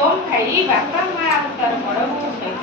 सोम भाई बापा माँ तार बड़ बो सहित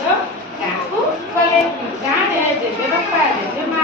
गाँ को गले। गाँव जेजे बापा जेजे माँ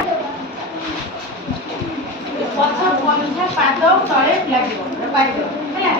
पछ बंधा पाद तले लगे पाद है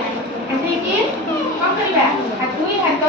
आसिकी कौन करवा दुई हाथ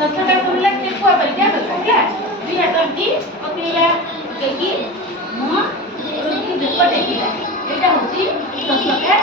दसटा खोलला टेकुआ परिका करवा है दुई हाथ एमती पकड़ा पकईकी मुह बेक टेकिला एटा होची दसटा है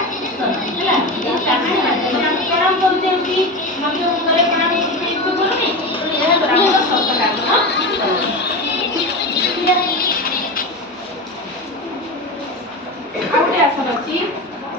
प्रणाम करते मंदिर उपरे प्रणाम करूनी यह द्वारा दसटा आउटे आसन अच्छी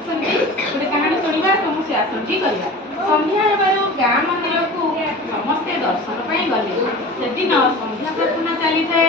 गोटे कहानी शुणा तुम से आसनटी करवा संध्या हेबार गाँ मंदिर को समस्ते दर्शन पाई गले से दिन संध्या प्रार्थना चली थाए।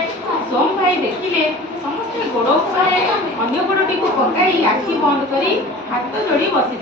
सोम भाई देखिले समस्ते गोड़ उपरे अन्य गोड़टी को पकाई आखि बंद करी हाथ जोड़ी बसी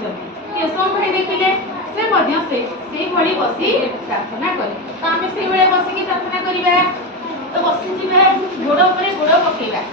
सोम भाई देखिले से भली बसी प्रार्थना करे तो आम से बसिकी प्रार्थना करवा तो बसी गोड़ उपरे गोड़ पकेबा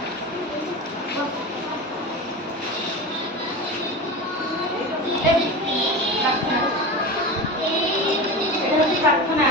प्रार्थना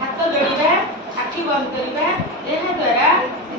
हाथ जोड़ा आखि बंद करवा यह द्वारा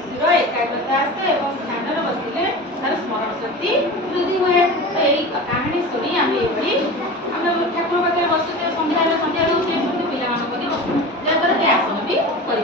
शिशुर एकाग्रता आसे और ध्यान बसिले तार स्मरण शक्ति वृद्धि हुए। तो यही कहानी शुणी आम ये ठाकुर पाखे बसुचे संध्या संध्या दूचे पिला बस जहाँद्वारा कि आसन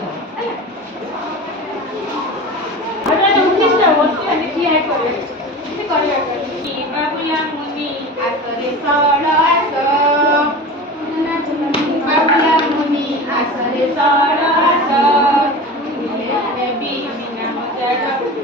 भी बाबुला मुनि आसरे सड़ आस बाबुला मुनि आसरे सड़ आस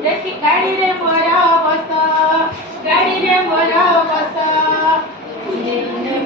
देखी गाड़ी रे मोर बस गाड़ी रे मोर बस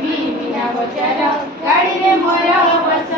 बिना बजार गाड़ी रे मोर बस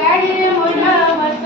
गाड़ी रे मोर बस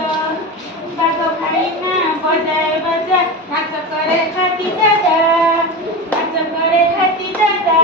बाग भाई ना बजाए बजा नाच करे खाती दादा नाच करे खाती दादा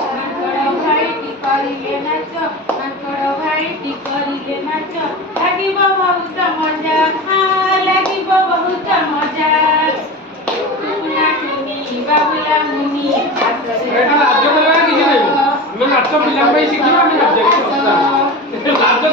मांकड़ भाई टी करिले नाच मांकड़ भाई टी करिले नाच लागिब बहुत मजा हाँ लागिब बहुत मजा टुकुना टुनी बाबुला मुनि आसरे मैं नाच पिला पे शिखिबा मैं नाच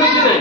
किछि नै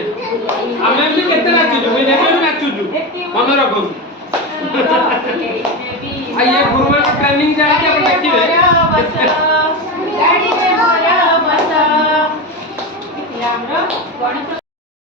आमे भी केते नाचु मैं नेबे भी नाचु मन रखो आ ये गुरुवार का ट्रेनिंग जाए कि अपन देखिबे गाड़ी रे मोरा बस हमरा गणेश